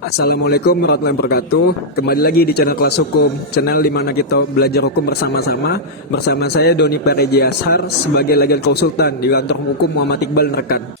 Assalamualaikum warahmatullahi wabarakatuh. Kembali lagi di channel Kelas Hukum, channel di mana kita belajar hukum bersama-sama. Bersama saya Doni Pareji Ashar sebagai legal konsultan di kantor hukum Muhammad Iqbal Rekan.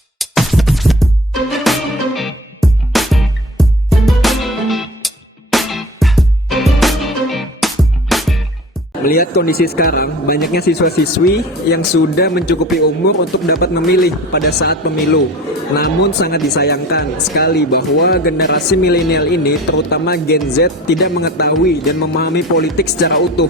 Melihat kondisi sekarang, banyaknya siswa-siswi yang sudah mencukupi umur untuk dapat memilih pada saat pemilu. Namun sangat disayangkan sekali bahwa generasi milenial ini, terutama Gen Z, tidak mengetahui dan memahami politik secara utuh,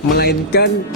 melainkan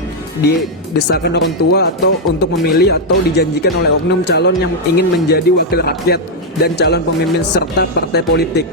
didesakan orang tua atau untuk memilih atau dijanjikan oleh oknum calon yang ingin menjadi wakil rakyat dan calon pemimpin serta partai politik,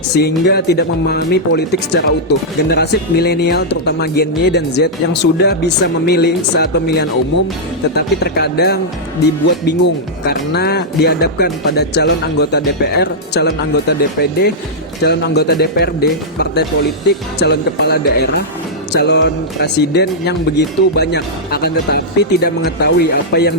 sehingga tidak memahami politik secara utuh. Generasi milenial terutama Gen Y dan Z yang sudah bisa memilih saat pemilihan umum tetapi terkadang dibuat bingung karena dihadapkan pada calon anggota DPR, calon anggota DPD, calon anggota DPRD, partai politik, calon kepala daerah, calon presiden yang begitu banyak, akan tetapi tidak mengetahui apa yang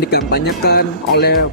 dikampanyekan oleh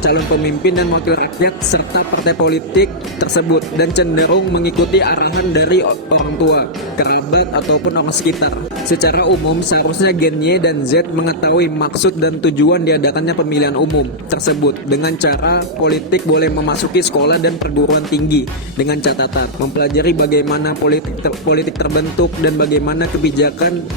calon pemimpin dan wakil rakyat serta partai politik tersebut dan cenderung mengikuti arahan dari orang tua, kerabat ataupun orang sekitar. Secara umum seharusnya Gen Y dan Z mengetahui maksud dan tujuan diadakannya pemilihan umum tersebut dengan cara politik boleh memasuki sekolah dan perguruan tinggi dengan catatan mempelajari bagaimana politik terbentuk dan bagaimana kebijakan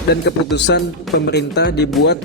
dan keputusan pemerintah dibuat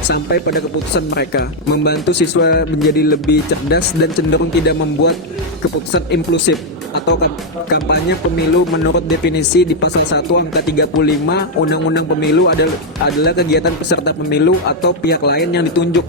sampai pada keputusan mereka, membantu siswa menjadi lebih cerdas dan cenderung tidak membuat keputusan impulsif atau kampanye pemilu. Menurut definisi di pasal 1 angka 35 Undang-Undang Pemilu adalah kegiatan peserta pemilu atau pihak lain yang ditunjuk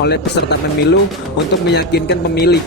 oleh peserta pemilu untuk meyakinkan pemilih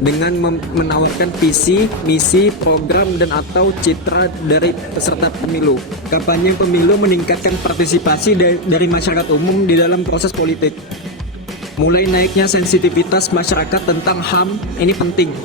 dengan menawarkan visi, misi, program, dan atau citra dari peserta pemilu. Kampanye pemilu meningkatkan partisipasi dari masyarakat umum di dalam proses politik. Mulai naiknya sensitivitas masyarakat tentang HAM ini penting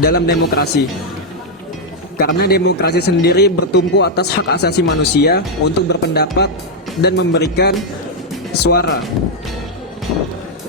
dalam demokrasi. Karena demokrasi sendiri bertumpu atas hak asasi manusia untuk berpendapat dan memberikan suara.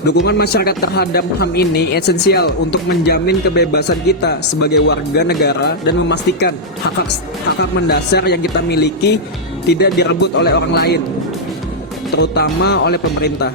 Dukungan masyarakat terhadap HAM ini esensial untuk menjamin kebebasan kita sebagai warga negara dan memastikan hak-hak mendasar yang kita miliki tidak direbut oleh orang lain, terutama oleh pemerintah.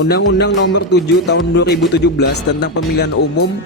Undang-Undang Nomor 7 Tahun 2017 tentang Pemilihan Umum,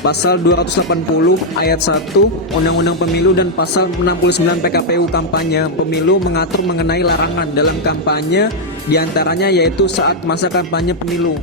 Pasal 280 Ayat 1 Undang-Undang Pemilu dan Pasal 69 PKPU Kampanye Pemilu mengatur mengenai larangan dalam kampanye, diantaranya yaitu saat masa kampanye pemilu.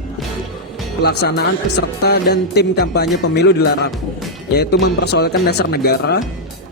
Pelaksanaan peserta dan tim kampanye pemilu dilarang, yaitu mempersoalkan dasar negara,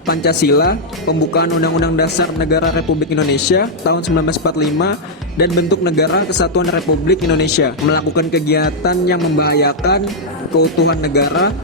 Pancasila, pembukaan Undang-Undang Dasar Negara Republik Indonesia tahun 1945, dan bentuk negara Kesatuan Republik Indonesia, melakukan kegiatan yang membahayakan keutuhan negara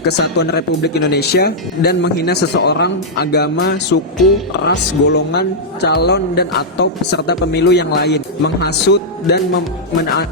Kesatuan Republik Indonesia, dan menghina seseorang, agama, suku, ras, golongan, calon, dan atau peserta pemilu yang lain, menghasut dan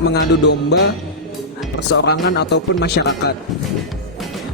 mengadu domba perseorangan ataupun masyarakat,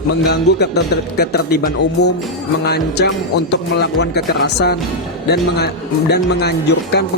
mengganggu ketertiban umum, mengancam untuk melakukan kekerasan, dan menganjurkan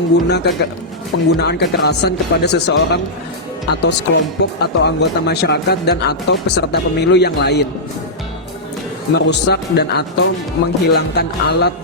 penggunaan kekerasan kepada seseorang atau sekelompok atau anggota masyarakat dan atau peserta pemilu yang lain, merusak dan atau menghilangkan alat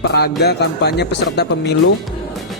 peraga kampanye peserta pemilu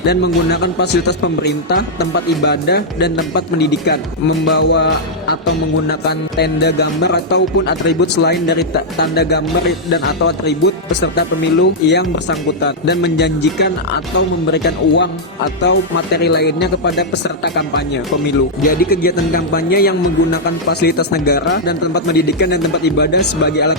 dan menggunakan fasilitas pemerintah, tempat ibadah, dan tempat pendidikan, membawa atau menggunakan tanda gambar ataupun atribut selain dari tanda gambar dan atau atribut peserta pemilu yang bersangkutan, dan menjanjikan atau memberikan uang atau materi lainnya kepada peserta kampanye pemilu. Jadi kegiatan kampanye yang menggunakan fasilitas negara dan tempat pendidikan dan tempat ibadah sebagai alat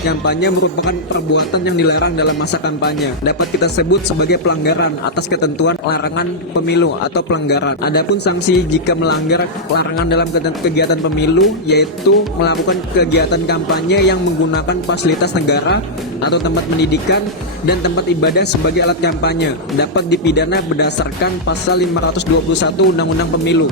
kampanye merupakan perbuatan yang dilarang dalam masa kampanye. Dapat kita sebut sebagai pelanggaran atas ketentuan larangan pemilu atau pelanggaran. Adapun sanksi jika melanggar larangan dalam kegiatan pemilu yaitu melakukan kegiatan kampanye yang menggunakan fasilitas negara atau tempat pendidikan dan tempat ibadah sebagai alat kampanye, dapat dipidana berdasarkan pasal 521 Undang-Undang Pemilu,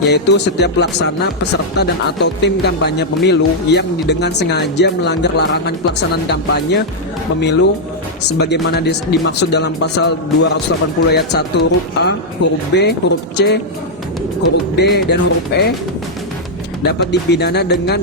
yaitu setiap pelaksana, peserta, dan atau tim kampanye pemilu yang dengan sengaja melanggar larangan pelaksanaan kampanye pemilu sebagaimana dimaksud dalam pasal 280 ayat 1 huruf A, huruf B, huruf C, huruf D, dan huruf E dapat dipidana dengan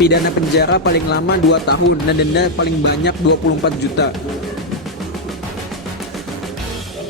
pidana penjara paling lama 2 tahun dan denda paling banyak 24 juta.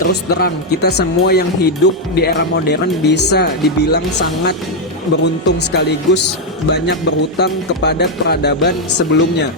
Terus terang, kita semua yang hidup di era modern bisa dibilang sangat beruntung sekaligus banyak berhutang kepada peradaban sebelumnya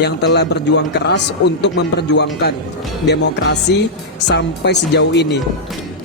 yang telah berjuang keras untuk memperjuangkan demokrasi sampai sejauh ini.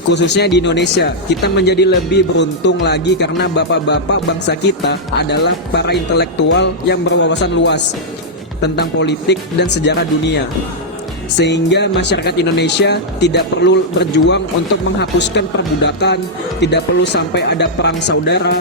Khususnya di Indonesia, kita menjadi lebih beruntung lagi karena bapak-bapak bangsa kita adalah para intelektual yang berwawasan luas tentang politik dan sejarah dunia. Sehingga masyarakat Indonesia tidak perlu berjuang untuk menghapuskan perbudakan, tidak perlu sampai ada perang saudara,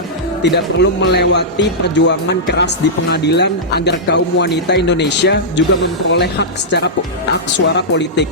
tidak perlu melewati perjuangan keras di pengadilan agar kaum wanita Indonesia juga memperoleh hak suara politik.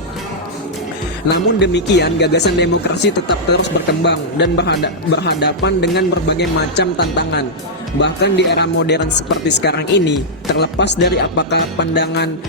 Namun demikian, gagasan demokrasi tetap terus berkembang dan berhadapan dengan berbagai macam tantangan. Bahkan di era modern seperti sekarang ini, terlepas dari apakah pandangan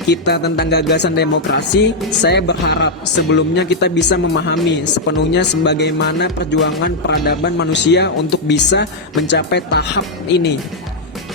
kita tentang gagasan demokrasi, saya berharap sebelumnya kita bisa memahami sepenuhnya sebagaimana perjuangan peradaban manusia untuk bisa mencapai tahap ini.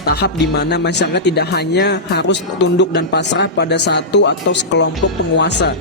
Tahap di mana masyarakat tidak hanya harus tunduk dan pasrah pada satu atau sekelompok penguasa,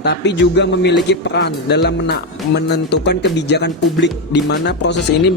tapi juga memiliki peran dalam menentukan kebijakan publik di mana proses ini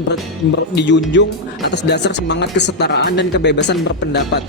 dijunjung atas dasar semangat kesetaraan dan kebebasan berpendapat.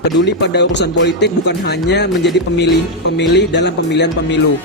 Peduli pada urusan politik bukan hanya menjadi pemilih dalam pemilihan pemilu.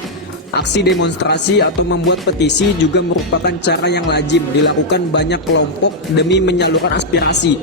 Aksi demonstrasi atau membuat petisi juga merupakan cara yang lazim dilakukan banyak kelompok demi menyalurkan aspirasi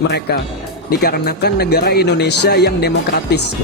mereka, dikarenakan negara Indonesia yang demokratis.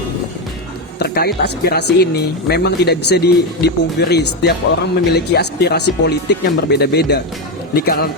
Terkait aspirasi ini, memang tidak bisa dipungkiri setiap orang memiliki aspirasi politik yang berbeda-beda.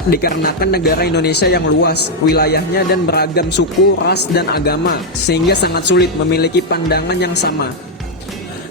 Dikarenakan negara Indonesia yang luas, wilayahnya dan beragam suku, ras, dan agama, sehingga sangat sulit memiliki pandangan yang sama.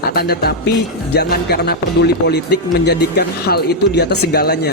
Akan tetapi, jangan karena peduli politik menjadikan hal itu di atas segalanya.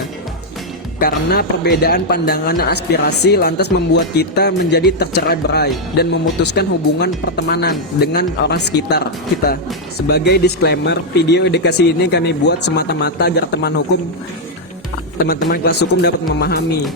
Karena perbedaan pandangan dan aspirasi lantas membuat kita menjadi tercerai-berai dan memutuskan hubungan pertemanan dengan orang sekitar kita. Sebagai disclaimer, video edukasi ini kami buat semata-mata agar teman-teman kelas hukum dapat memahami.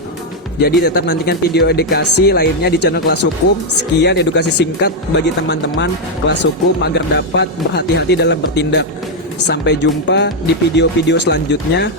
Jadi tetap nantikan video edukasi lainnya di channel Kelas Hukum. Sekian edukasi singkat bagi teman-teman kelas hukum agar dapat berhati-hati dalam bertindak. Sampai jumpa di video-video selanjutnya.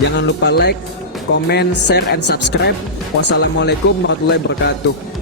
Jangan lupa like, comment, share, and subscribe. Wassalamualaikum warahmatullahi wabarakatuh.